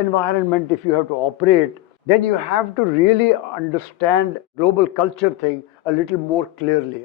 environment, if you have to operate, then you have to really understand global culture thing a little more clearly.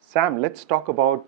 Sam, let's talk about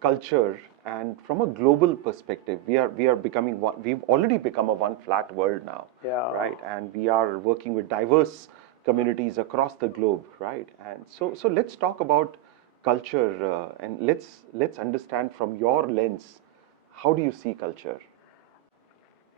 culture, and from a global perspective, we are becoming one. We've already become a one flat world now, Yeah. right? And we are working with diverse communities across the globe, right? And so let's talk about culture, and let's understand from your lens, how do you see culture?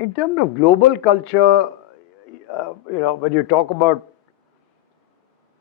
In terms of global culture, when you talk about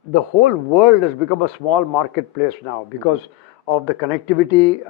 the whole world has become a small marketplace now because of the connectivity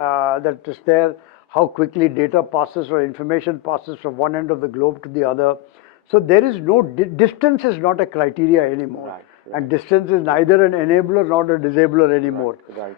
that is there, how quickly data passes or information passes from one end of the globe to the other. So there is no, distance is not a criteria anymore. Right. And distance is neither an enabler nor a disabler anymore. Right.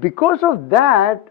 Because of that,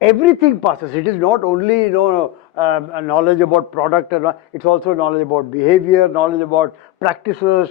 everything passes. It is not only a knowledge about product, it's also knowledge about behavior, knowledge about practices,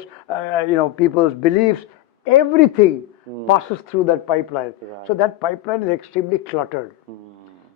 people's beliefs. Everything passes through that pipeline. Right. So that pipeline is extremely cluttered.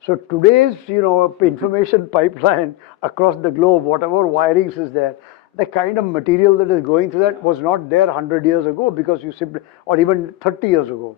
So today's information pipeline across the globe, whatever wirings is there, the kind of material that is going through that was not there 100 years ago, because you simply, or even 30 years ago.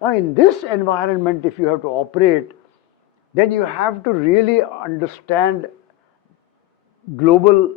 Now, in this environment, if you have to operate, then you have to really understand global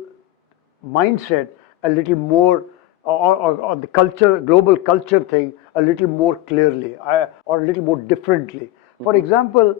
mindset a little more, or the culture, global culture thing a little more clearly, or a little more differently. For example,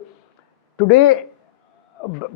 today,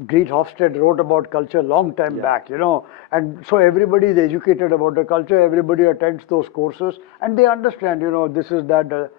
Greet Hofstede wrote about culture a long time back, and so everybody is educated about the culture, everybody attends those courses, and they understand, this is that.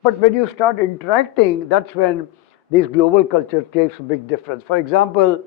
But when you start interacting, that's when this global culture takes a big difference. For example,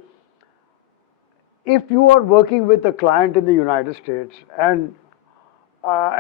if you are working with a client in the United States and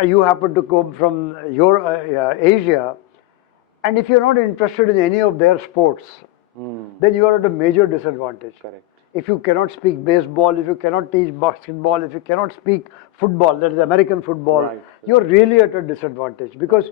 you happen to come from Asia, and if you're not interested in any of their sports, then you are at a major disadvantage. Correct. If you cannot speak baseball, if you cannot teach basketball, if you cannot speak football, that is American football, you're really at a disadvantage, because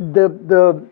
the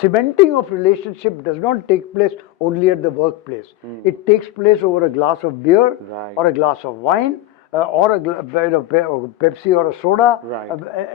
cementing of relationship does not take place only at the workplace. It takes place over a glass of beer, or a glass of wine, or a Pepsi or a soda,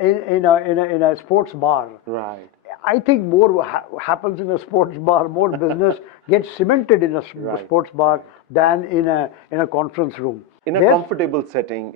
in a sports bar. Right. I think more happens in a sports bar, more business gets cemented in a sports bar than in a conference room. In a comfortable setting,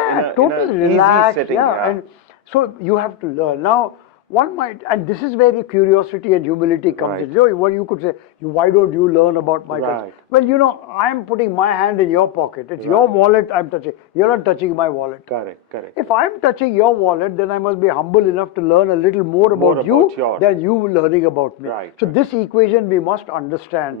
totally in a relaxed, easy setting. And so you have to learn. Now, one might, and this is where the curiosity and humility comes in. What you could say, why don't you learn about my culture? Well, I'm putting my hand in your pocket. It's your wallet I'm touching. You're not touching my wallet. Correct. If I'm touching your wallet, then I must be humble enough to learn a little more about you than you learning about me. So this equation we must understand,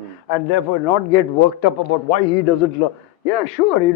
and therefore not get worked up about why he doesn't learn. Yeah, sure. He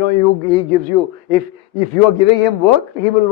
gives you, if you are giving him work, he will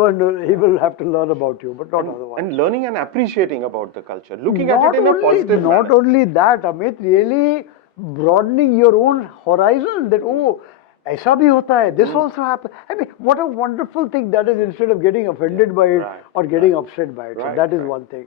have to learn about you, but not otherwise. And learning and appreciating about the culture, looking at it in a positive manner. Not only that, Amit, really broadening your own horizon. That aisa bhi hota hai. This also happens. I mean, what a wonderful thing that is, instead of getting offended by it or getting upset by it. So that is one thing.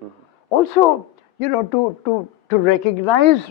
Also, to recognize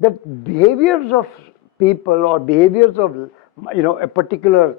that behaviors of people or behaviors of a particular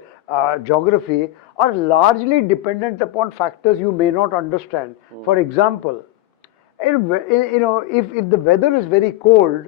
geography are largely dependent upon factors you may not understand. For example, if the weather is very cold,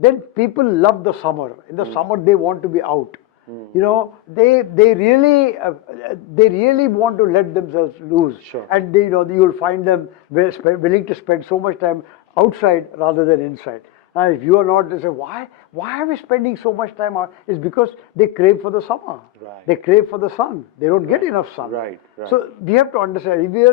then people love the summer. In the summer, they want to be out. They really want to let themselves loose, and you'll find them willing to spend so much time outside rather than inside. Now, if you are not, they say, why are we spending so much time out? It's because they crave for the summer. They crave for the sun. They don't get enough sun. So we have to understand, if we are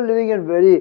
living in very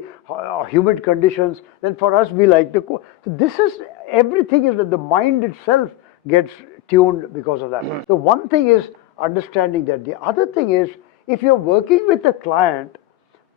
humid conditions, then for us, we like the cool. So this is, everything is that the mind itself gets tuned because of that. So one thing is understanding that. The other thing is, if you're working with a client,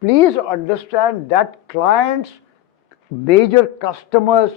please understand that client's major customer's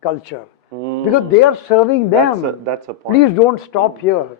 culture. Because they are serving them. That's a point. Please don't stop here.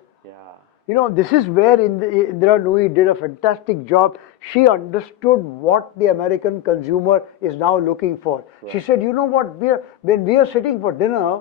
You know, this is where Indira Nooyi did a fantastic job. She understood what the American consumer is now looking for. She said, you know what, when we are sitting for dinner,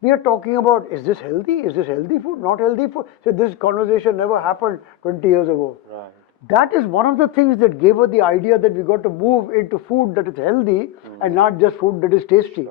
we are talking about, is this healthy? Is this healthy food? Not healthy food? So this conversation never happened 20 years ago. Right. That is one of the things that gave her the idea that we got to move into food that is healthy and not just food that is tasty.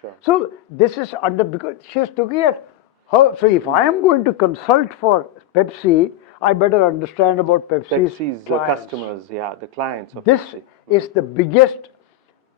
Sure. So this is because she's looking at her. So if I am going to consult for Pepsi, I better understand about Pepsi's clients. Customers, yeah, the clients of This Pepsi. is the biggest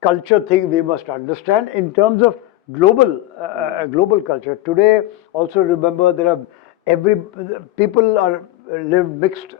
culture thing we must understand in terms of global culture. Today, also remember there are people are live mixed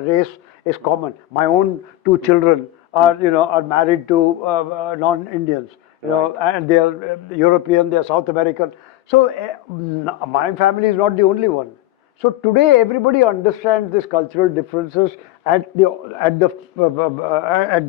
race is common. My own two children are married to non-Indians, and they are European, they are South American. So my family is not the only one. So today everybody understands these cultural differences at the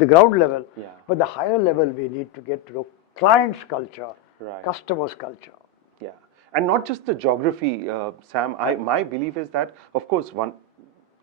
ground level. Yeah. But the higher level we need to get to know clients' culture, Right. customers' culture. Yeah, and not just the geography, Sam. My belief is that, of course, when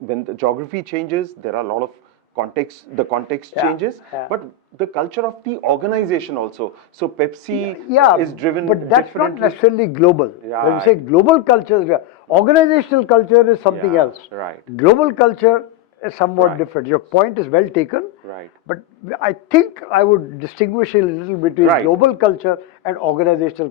the geography changes, there are a lot of context. The context changes, but the culture of the organization also. So Pepsi is driven but that's not differently. necessarily global. When you Right. say global culture, organizational culture is something Yeah, else. right. Global culture is somewhat Right. different. Your point is well taken. Right. But I think I would distinguish a little between Right. global culture and organizational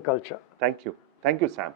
culture. Thank you, Sam.